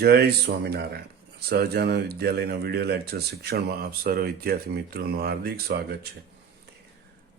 જય સ્વામિનારાયણ. સહજાનંદ વિદ્યાલયના video lecture શિક્ષણમાં આપ સર્વ વિદ્યાર્થી મિત્રોનું હાર્દિક સ્વાગત છે.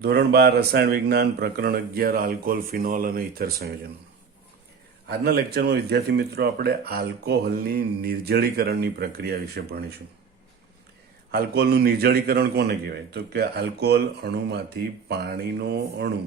ધોરણ 12 રસાયણ વિજ્ઞાન પ્રકરણ 11 આલ્કોહોલ, ફિનોલ અને ઇથર સંયોજનો. આજના લેક્ચરમાં વિદ્યાર્થી મિત્રો આપણે આલ્કોહોલની નિર્જળીકરણની પ્રક્રિયા વિશે ભણીશું. આલ્કોહોલનું નિર્જળીકરણ કોને કહેવાય? તો કે આલ્કોહોલ અણુમાંથી પાણીનો અણુ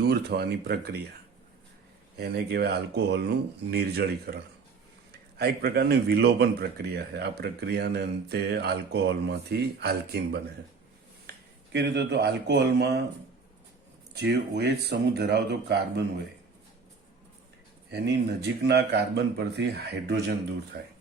દૂર થવાની પ્રક્રિયા, એને કહેવાય આલ્કોહોલનું નિર્જળીકરણ. આ એક પ્રકારની વિલોપન પ્રક્રિયા છે. આ પ્રક્રિયાને અંતે આલ્કોહોલમાંથી આલ્કીન બને છે. કે રીતે તો આલ્કોહોલમાં જે OH સમૂહ ધરાવતો કાર્બન હોય એની નજીકના કાર્બન પરથી હાઇડ્રોજન દૂર થાય.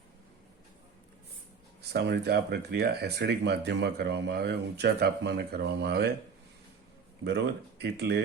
સામાન્ય રીતે આ પ્રક્રિયા એસિડિક માધ્યમમાં કરવામાં આવે, ઊંચા તાપમાને કરવામાં આવે, બરોબર. એટલે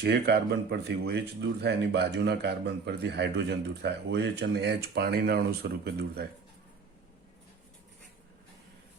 જે કાર્બન પરથી OH દૂર થાય એની બાજુના કાર્બન પરથી હાઇડ્રોજન દૂર થાય. OH અને H પાણીના અણુ સ્વરૂપે દૂર થાય,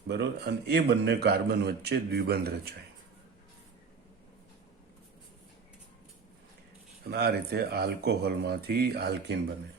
બરોબર. અને એ બંને કાર્બન વચ્ચે દ્વિબંધ રચાય અને આ રીતે આલ્કોહોલમાંથી આલ્કીન બને.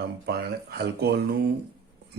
આમ આલ્કોહોલનું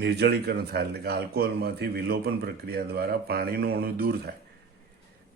નિર્જળીકરણ થાય એટલે કે આલ્કોહોલમાંથી વિલોપન પ્રક્રિયા દ્વારા પાણીનો અણુ દૂર થાય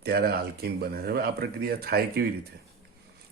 ત્યારે આલ્કીન બને છે. હવે આ પ્રક્રિયા થાય કેવી રીતે?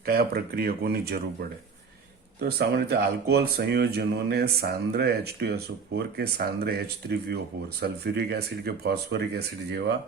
કયા પ્રક્રિયકોની જરૂર પડે? તો સામાન્ય રીતે આલ્કોહોલ સંયોજનોને સાંદ્ર H2SO4 કે સાંદ્ર H3PO4, સલ્ફ્યુરિક એસિડ કે ફોસ્ફોરિક એસિડ જેવા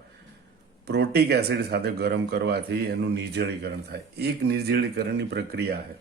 પ્રોટિક એસિડ સાથે ગરમ કરવાથી એનું નિર્જળીકરણ થાય. એક નિર્જળીકરણની પ્રક્રિયા છે.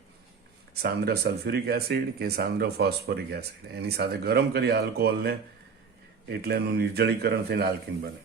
સાંદ્ર સલ્ફ્યુરિક એસિડ કે સાંદ્ર ફોસ્ફોરિક એસિડ એની સાથે ગરમ કરી આલ્કોહોલને એટલે એનું નિર્જળીકરણ થઈને આલ્કીન બને.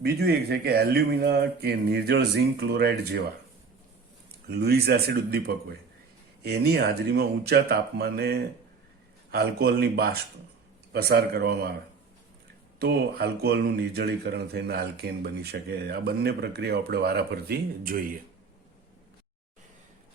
બીજું એક છે કે એલ્યુમિના કે નિર્જળ ઝિંક ક્લોરાઇડ જેવા લુઈસ એસિડ ઉદ્દીપક હોય એની હાજરીમાં ઊંચા તાપમાને આલ્કોહોલની બાષ્પ પસાર કરવામાં આવે તો આલ્કોહોલનું નિર્જળીકરણ થઈને આલ્કેન બની શકે. આ બંને પ્રક્રિયાઓ આપણે વારાફરતી જોઈએ.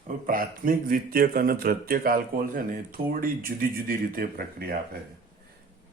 હવે પ્રાથમિક, દ્વિતીયક અને તૃતીયક આલ્કોહોલ છે ને એ થોડી જુદી જુદી રીતે પ્રક્રિયા આપે છે.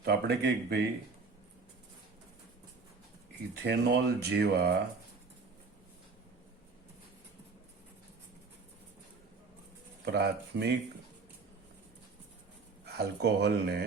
તો આપણે કે ભાઈ ઇથેનોલ જેવા પ્રાથમિક આલ્કોહોલને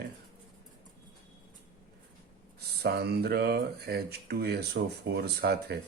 સાંદ્ર H2SO4 સાથે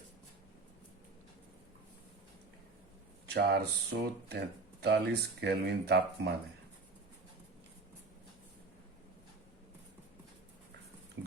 443 કેલ્વિન તાપમાને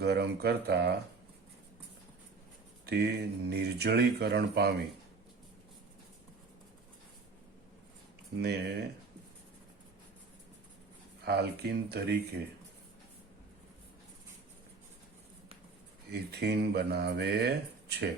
ગરમ કરતા તે નિર્જળીકરણ પામી ને આલ્કીન તરીકે ઇથીન બનાવે છે.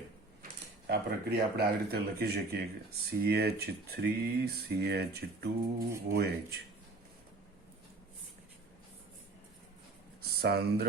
આ પ્રક્રિયા આપણે આવી રીતે લખી શકીએ કે CH3CH2OH સાંદ્ર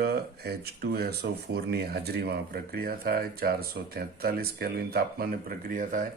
H2SO4 ની હાજરીમાં પ્રક્રિયા થાય. 443 કેલ્વિન તાપમાને પ્રક્રિયા થાય.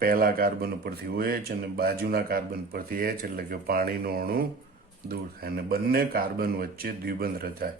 પહેલા કાર્બન ઉપરથી OH અને બાજુના કાર્બન પરથી H એટલે કે પાણીનો અણુ દૂર થાય અને બંને કાર્બન વચ્ચે દ્વિબંધ રચાય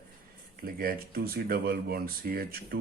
એટલે કે H2C double bond CH2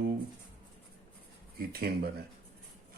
ethene બને.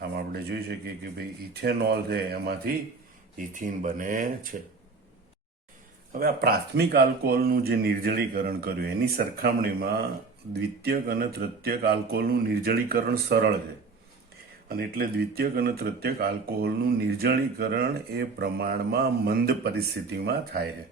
આમ આપણે જોઈ શકીએ કે ભાઈ ઇથેનોલ છે એમાંથી ઇથીન બને છે. હવે આ પ્રાથમિક આલ્કોહોલનું જે નિર્જળીકરણ કર્યું એની સરખામણીમાં દ્વિતીયક અને તૃતીયક આલ્કોહોલનું નિર્જળીકરણ સરળ છે. અને એટલે દ્વિતીયક અને તૃતીયક આલ્કોહોલનું નિર્જળીકરણ એ પ્રમાણમાં મંદ પરિસ્થિતિમાં થાય છે.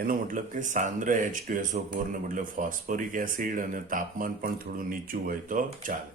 એનો મતલબ કે સાંદ્ર H2SO4 ને બદલે ફોસ્ફોરિક એસિડ અને તાપમાન પણ થોડું નીચું હોય તો ચાલે.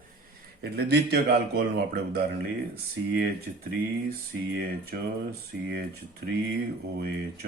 એટલે દ્વિતીયક આલ્કોહોલનું આપણે ઉદાહરણ લઈએ. CH3CH3OH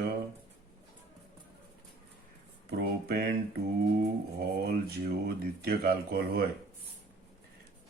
પ્રોપેન 2 જેવો દ્વિતીયક આલ્કોહોલ હોય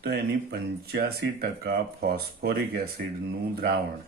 તો એની 85% ફોસ્ફોરિક એસિડનું દ્રાવણ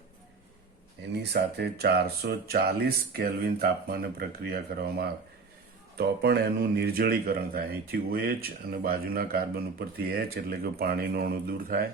એની સાથે 440 કેલ્વિન તાપમાને પ્રક્રિયા કરવામાં આવે તો પણ એનું નિર્જળીકરણ થાય. અહીંથી OH અને બાજુના કાર્બન ઉપરથી H એટલે કે પાણીનો અણુ દૂર થાય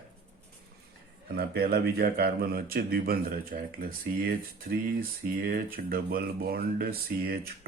અને પહેલા બીજા કાર્બન વચ્ચે દ્વિબંધ રચાય એટલે CH3CH ડબલ બોન્ડ CH2.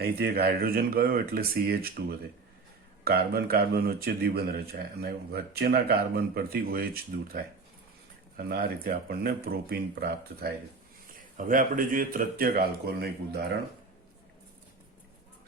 અહીંથી એક હાઇડ્રોજન ગયો એટલે CH2 વધે. કાર્બન વચ્ચે દ્વિબંધ રચાય અને વચ્ચેના કાર્બન પરથી OH દૂર થાય અને આ રીતે આપણને પ્રોપીન પ્રાપ્ત થાય. હવે આપણે જોઈએ તૃતીયક આલ્કોહોલનું એક ઉદાહરણ,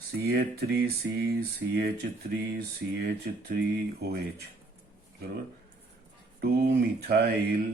CH3C CH3CH3OH, બરોબર, 2 મિથાઇલ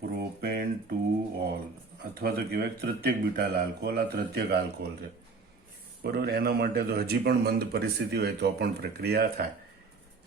પ્રોપેન 2 ઓલ, અથવા તો કહેવાય તૃતીયક બ્યુટાઇલ આલ્કોહોલ. આ તૃતીયક આલ્કોહોલ છે, બરોબર. એના માટે તો હજી પણ મંદ પરિસ્થિતિ હોય તો પણ પ્રક્રિયા થાય,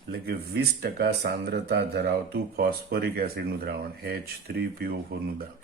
એટલે કે 20% સાંદ્રતા ધરાવતું ફોસ્ફોરિક એસિડનું દ્રાવણ H3PO4નું દ્રાવણ,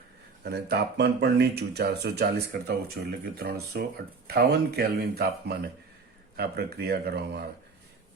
અને તાપમાન પણ નીચું 440 કરતાં ઓછું, એટલે કે 358 કેલ્વિન તાપમાને આ પ્રક્રિયા કરવામાં આવે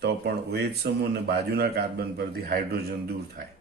તો પણ OH સમૂહ અને બાજુના કાર્બન પરથી હાઇડ્રોજન દૂર થાય,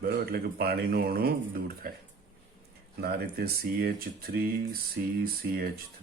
બરાબર, એટલે કે પાણીનું અણુ દૂર થાય. અને આ રીતે CH3CCH3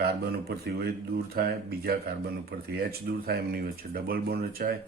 કાર્બન ઉપરથી OH દૂર થાય, બીજા કાર્બન ઉપરથી H દૂર થાય, એમની વચ્ચે ડબલ બોન્ડ રચાય,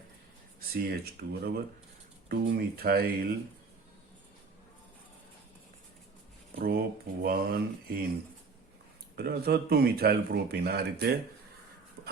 CH2, બરોબર, 2 મિથાઇલ પ્રોપ 1 ઇન, બરાબર, અથવા 2 મિથાઇલ પ્રોપીન. આ રીતે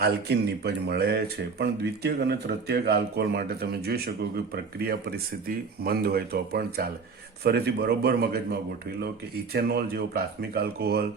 આલ્કીન નિપજ મળે છે. પણ દ્વિતીયક અને તૃતીયક આલ્કોહોલ માટે તમે જોઈ શકો કે પ્રક્રિયા પરિસ્થિતિ મંદ હોય તો પણ ચાલે. ફરીથી બરોબર મગજમાં ગોઠવી લો કે ઇથેનોલ જેવો પ્રાથમિક આલ્કોહોલ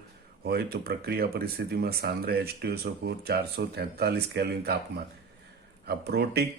હોય તો પ્રક્રિયા પરિસ્થિતિમાં સાંદ્ર H2SO4 443 કેલ્વિન તાપમાન આ પ્રોટિક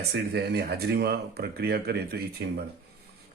એસિડ છે એની હાજરીમાં પ્રક્રિયા કરીએ તો ઇથિન બને.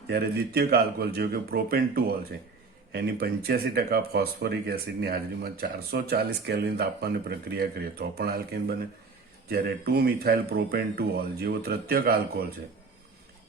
જ્યારે દ્વિતીયક આલ્કોહોલ જેવું કે પ્રોપેન 2 ઓલ છે એની 85% ફોસ્ફોરિક એસિડની હાજરીમાં 440 કેલ્વિન તાપમાનની પ્રક્રિયા કરીએ તો પણ આલ્કીન બને. જ્યારે 2 મિથાઇલ પ્રોપેન 2 ઓલ જેવો તૃતીયક આલ્કોહોલ છે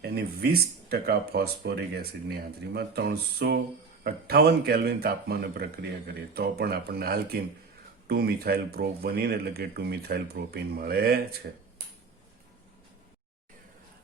એની 20% ફોસ્ફોરિક એસિડની હાજરીમાં 358 કેલ્વિન તાપમાને પ્રક્રિયા કરીએ તો પણ આપણને આલ્કીન 2 મિથાઇલ પ્રોપ બનીને, એટલે કે 2 મિથાઇલ પ્રોપીન મળે છે.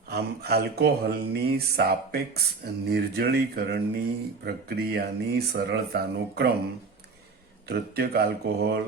આમ આલ્કોહોલની સાપેક્ષ નિર્જળીકરણની પ્રક્રિયાની સરળતાનો ક્રમ તૃતીયક આલ્કોહોલ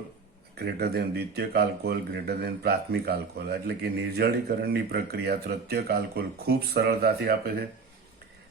ગ્રેટર દેન દ્વિતીયક આલ્કોહોલ ગ્રેટર દેન પ્રાથમિક આલ્કોહોલ, એટલે કે નિર્જળીકરણની પ્રક્રિયા તૃતીયક આલ્કોહોલ ખૂબ સરળતાથી આપે છે,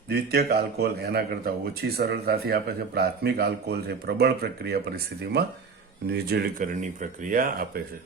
દ્વિતીયક આલ્કોહોલ એના કરતાં ઓછી સરળતાથી આપે છે, પ્રાથમિક આલ્કોહોલ છે પ્રબળ પ્રક્રિયા પરિસ્થિતિમાં નિર્જળીકરણની પ્રક્રિયા આપે છે.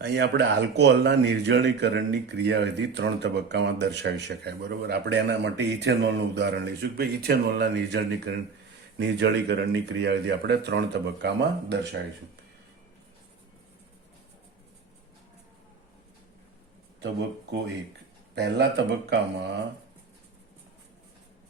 અહીં આપણે આલ્કોહોલના નિર્જળીકરણની ક્રિયાવિધિ 3 તબક્કામાં દર્શાવી શકાય, બરોબર. આપણે એના માટે ઇથેનોલનું ઉદાહરણ લઈશું કે ભાઈ ઇથેનોલના નિર્જળીકરણની ક્રિયાવિધિ આપણે 3 તબક્કામાં દર્શાવીશું. તબક્કો 1, પહેલા તબક્કામાં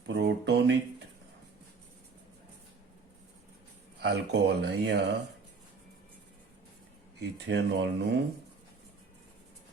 પ્રોટોનિક આલ્કોહોલ, અહીંયા ઇથેનોલનું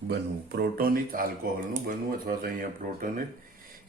બનવું, પ્રોટોનિક આલ્કોહોલનું બનવું, અથવા તો અહીંયા પ્રોટોનિક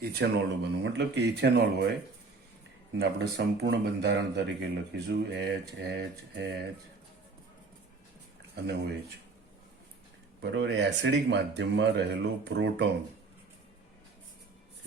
ઇથેનોલનું બનવું. મતલબ કે ઇથેનોલ હોય ને આપણે સંપૂર્ણ બંધારણ તરીકે લખીશું H અને OH, બરોબર. એસિડિક માધ્યમમાં રહેલો પ્રોટોન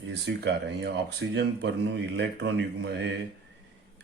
એ સ્વીકારે. અહીંયા ઓક્સિજન પરનું ઇલેક્ટ્રોન યુગ્મ એ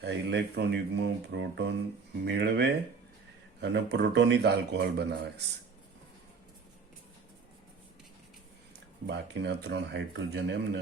આ ઇલેક્ટ્રોન યુગ્મ પ્રોટોન મેળવે અને પ્રોટોનિક આલ્કોહોલ બનાવે છે. બાકીના 3 હાઇડ્રોજન એમને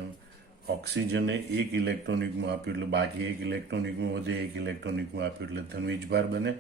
ઓક્સિજને 1 ઇલેક્ટ્રોન યુગ્મ આપ્યું એટલે બાકી 1 ઇલેક્ટ્રોન યુગ્મ વધે, 1 ઇલેક્ટ્રોન યુગ્મ આપ્યું એટલે ધન વીજભાર બને.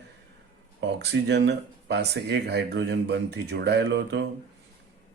ઓક્સિજન પાસે 1 હાઇડ્રોજન બંધથી જોડાયેલો હતો,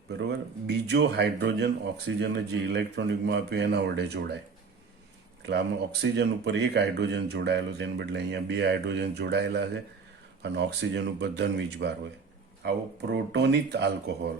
બરોબર. બીજો હાઇડ્રોજન ઓક્સિજને જે ઇલેક્ટ્રોન યુગ્મ આપ્યું એના વડે જોડાય, એટલે આમાં ઓક્સિજન ઉપર 1 હાઇડ્રોજન જોડાયેલો છે, એને બદલે અહીંયા 2 હાઇડ્રોજન જોડાયેલા છે અને ઓક્સિજન ઉપર ધન વીજભાર હોય. આવો પ્રોટોનિક આલ્કોહોલ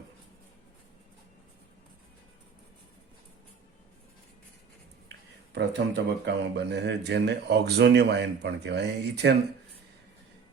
પ્રથમ તબક્કામાં બને છે, જેને ઓક્ઝોનિયમ આયન પણ કહેવાય.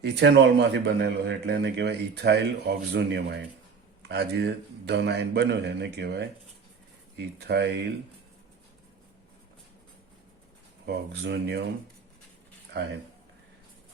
ઇથેનોલમાંથી બનેલો છે એટલે એને કહેવાય ઇથાઇલ ઓક્ઝોનિયમ આયન. આ જે ધન આયન બન્યો છે એને કહેવાય ઇથાઇલ ઓક્ઝોનિયમ આયન.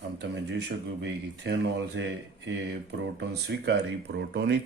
આમ તમે જોઈ શકો ભાઈ ઇથેનોલ છે એ પ્રોટોન સ્વીકારી પ્રોટોનિક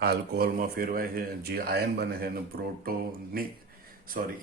આલ્કોહોલમાં ફેરવાય છે, જે આયન બને છે એને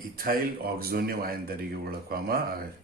ઇથાઇલ ઓક્ઝોનિયમ આયન તરીકે ઓળખવામાં આવે છે.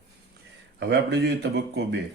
હવે આપણે જોઈએ તબક્કો 2.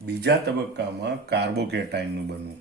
બીજા તબક્કામાં કાર્બોકેટાઇનનું બનવું.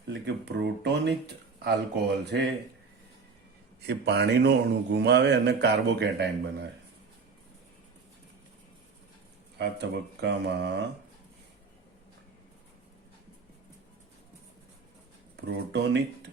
એટલે કે પ્રોટોનિક આલ્કોહોલ છે એ પાણીનો અણુ ગુમાવે અને કાર્બોકેટાઇન બનાવે. આ તબક્કામાં પ્રોટોનિક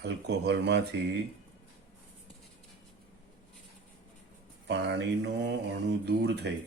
આલ્કોહોલમાંથી પાણીનો અણુ દૂર થઈ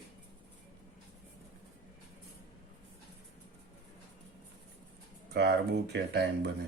કાર્બોકેટાયન બને.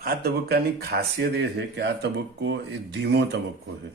આ તબક્કાની ખાસિયત એ છે કે આ તબક્કો એ ધીમો તબક્કો છે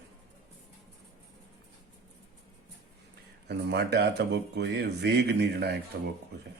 અને માટે આ તબક્કો એ વેગ નિર્ણાયક તબક્કો છે.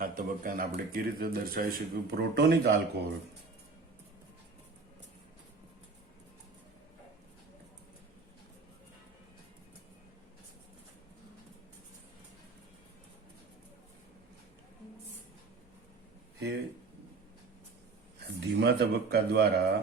આ તબક્કાને આપણે કેવી રીતે દર્શાવી શકીએ? પ્રોટોનિક આલ્કોહોલ એ ધીમા તબક્કા દ્વારા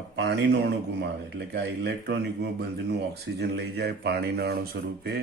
આ પાણીનો અણુ ગુમાવે, એટલે કે આ ઇલેક્ટ્રોન યુગ્મ બંધનું ઓક્સિજન લઈ જાય પાણીના અણુ સ્વરૂપે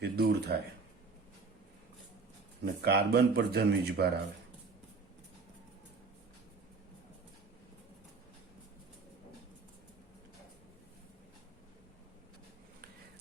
એ દૂર થાય અને કાર્બન પર ધન વીજભાર આવે.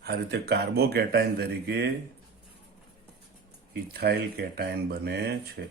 આ રીતે કાર્બોકેટાયન તરીકે ઇથાઇલ કેટાયન બને છે.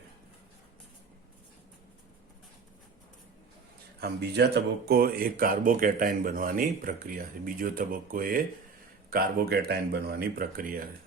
આમ બીજા તબક્કો એ કાર્બોકેટાયન બનવાની પ્રક્રિયા છે. બીજો તબક્કો એ કાર્બોકેટાયન બનવાની પ્રક્રિયા છે.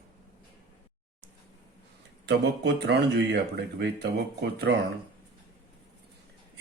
તબક્કો 3 જોઈએ આપણે કે ભાઈ તબક્કો 3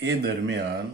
એ દરમિયાન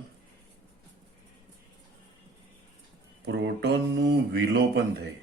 પ્રોટોનનું વિલોપન થઈ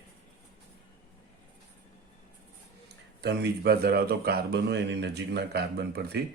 ધન વીજભાર ધરાવતો કાર્બન હોય એની નજીકના કાર્બન પરથી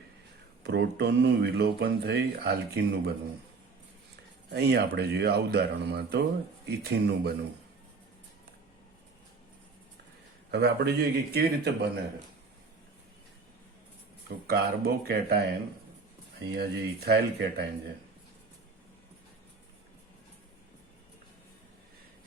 પ્રોટોનનું વિલોપન થઈ આલ્કીનનું બનવું. અહીં આપણે જોઈએ આ ઉદાહરણમાં તો ઇથિનનું બનવું. હવે આપણે જોઈએ કે કેવી રીતે બને છે. તો કાર્બોકેટાયન અહીંયા જે ઇથાઇલ કેટાયન છે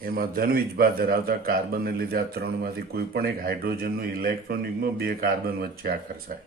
એમાં ધન વીજભાર ધરાવતા કાર્બનને લીધે આ ત્રણમાંથી કોઈ પણ એક હાઇડ્રોજનનું ઇલેક્ટ્રોન યુગ્મ બે કાર્બન વચ્ચે આકર્ષાય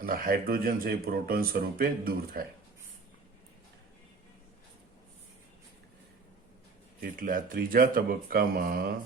અને હાઇડ્રોજન છે એ પ્રોટોન સ્વરૂપે દૂર થાય. એટલે આ ત્રીજા તબક્કામાં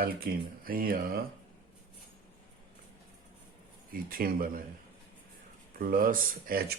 આલ્કીન અહીંયા ઇથિન બને પ્લસ H+.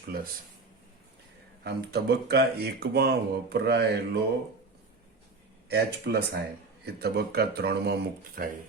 આમ તબક્કા 1માં વપરાયેલો H+ આયન એ તબક્કા 3માં મુક્ત થાય.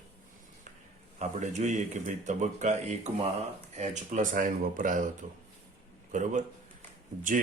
આપણે જોઈએ કે ભાઈ તબક્કા 1માં H+ આયન વપરાયો હતો, બરોબર, જે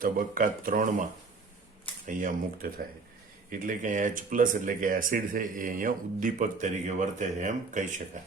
તબક્કા 3માં અહીંયા મુક્ત થાય. એટલે કે H+ એટલે કે એસિડ છે એ અહીંયા ઉદ્દીપક તરીકે વર્તે છે એમ કહી શકાય.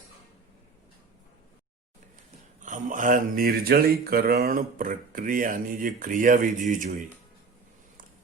આમ આ નિર્જળીકરણ પ્રક્રિયાની જે ક્રિયાવિધિ જોઈ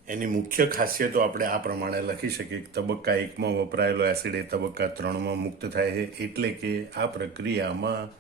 એની મુખ્ય ખાસિયતો આપણે આ પ્રમાણે લખી શકીએ કે તબક્કા 1માં વપરાયેલો એસિડ એ તબક્કા 3માં મુક્ત થાય છે. એટલે કે આ પ્રક્રિયામાં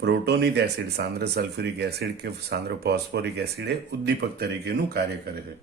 પ્રોટોનિક એસિડ, સાંદ્ર સલ્ફ્યુરિક એસિડ કે સાંદ્ર ફોસ્ફોરિક એસિડ એ ઉદ્દીપક તરીકેનું કાર્ય કરે છે.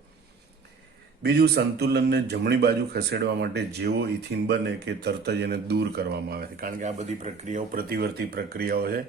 બીજું, સંતુલનને જમણી બાજુ ખસેડવા માટે જેવો ઇથિન બને કે તરત જ એને દૂર કરવામાં આવે છે, કારણ કે આ બધી પ્રક્રિયાઓ પ્રતિવર્તી પ્રક્રિયાઓ છે.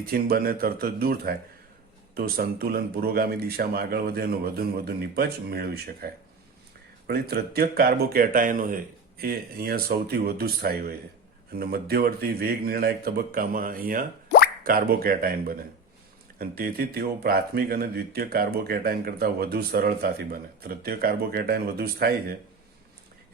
ઇથિન બને તરત જ દૂર થાય તો સંતુલન પુરોગામી દિશામાં આગળ વધે એનું વધુ ને વધુ નિપજ મેળવી શકાય. પણ એ તૃતીયક કાર્બોકેટાયનો છે એ અહીંયા સૌથી વધુ સ્થાયી હોય છે અને મધ્યવર્તી વેગ નિર્ણાયક તબક્કામાં અહીંયા કાર્બોકેટાયન બને અને તેથી તેઓ પ્રાથમિક અને દ્વિતીય કાર્બોકેટાયન કરતાં વધુ સરળતાથી બને. તૃતીય કાર્બોકેટાયન વધુ સ્થાયી છે,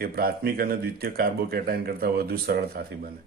એ પ્રાથમિક અને દ્વિતીય કાર્બોકેટાયન કરતાં વધુ સરળતાથી બને.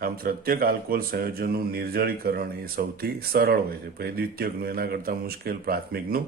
આમ તૃતીયક આલ્કોહોલ સંયોજનનું નિર્જળીકરણ એ સૌથી સરળ હોય છે, પછી દ્વિતીયકનું એના કરતાં મુશ્કેલ, પ્રાથમિકનું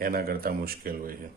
એના કરતાં મુશ્કેલ હોય છે.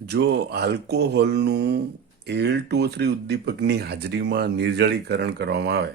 જો આલ્કોહોલનું Al2O3 ઉદ્દીપકની હાજરીમાં નિર્જળીકરણ કરવામાં આવે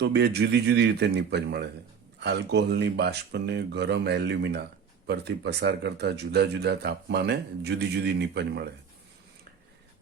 તો બે જુદી જુદી રીતે નિપજ મળે છે. આલ્કોહોલની બાષ્પને ગરમ એલ્યુમિના પરથી પસાર કરતા જુદા જુદા તાપમાને જુદી જુદી નિપજ મળે છે.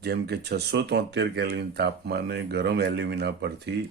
જેમ કે 673 કેલ્વિન તાપમાને ગરમ એલ્યુમિના પરથી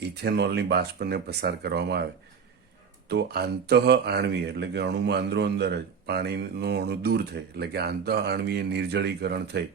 ઇથેનોલની બાષ્પને પસાર કરવામાં આવે તો આંતઃ આણવીય એટલે કે અણુમાં અંદરો અંદર જ પાણીનો અણુ દૂર થઈ એટલે કે આંતઃ આણવીય નિર્જળીકરણ થઈ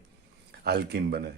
આલ્કીન બને.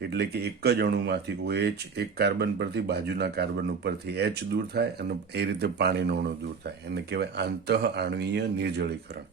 એટલે કે એક જ અણુમાંથી OH એક કાર્બન પરથી બાજુના કાર્બન ઉપરથી H દૂર થાય અને એ રીતે પાણીનો અણુ દૂર થાય. એને કહેવાય આંતઃ આણ્વીય નિર્જળીકરણ.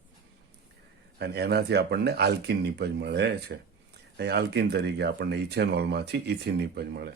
અને એનાથી આપણને આલ્કિન નિપજ મળે છે. અહીં આલ્કિન તરીકે આપણને ઇથેનોલમાંથી ઇથિન નિપજ મળે.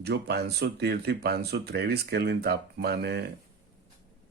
જો 513 થી 523 કેલ્વિન તાપમાને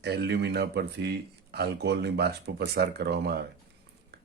એલ્યુમિના પરથી આલ્કોહોલની બાષ્પ પસાર કરવામાં આવે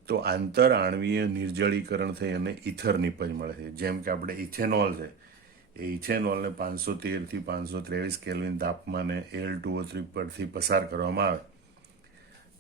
તો આંતર આણ્વીય નિર્જળીકરણ થઈ અને ઇથર નિપજ મળે છે. જેમ કે આપણે ઇથેનોલ છે, એ ઇથેનોલને 513 થી 523 કેલ્વિન તાપમાને Al2O3 પરથી પસાર કરવામાં આવે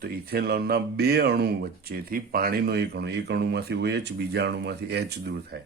તો ઇથેનોલના બે અણુ વચ્ચેથી પાણીનો એક અણુમાંથી OH, બીજા અણુમાંથી H દૂર થાય.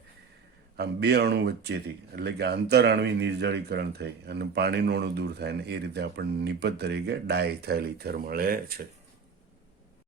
આમ બે અણુ વચ્ચેથી એટલે કે આંતરઆણ્વીય નિર્જળીકરણ થઈ અને પાણીનો અણુ દૂર થાય, અને એ રીતે આપણને નિપજ તરીકે ડાયઇથાઇલ ઇથર મળે છે.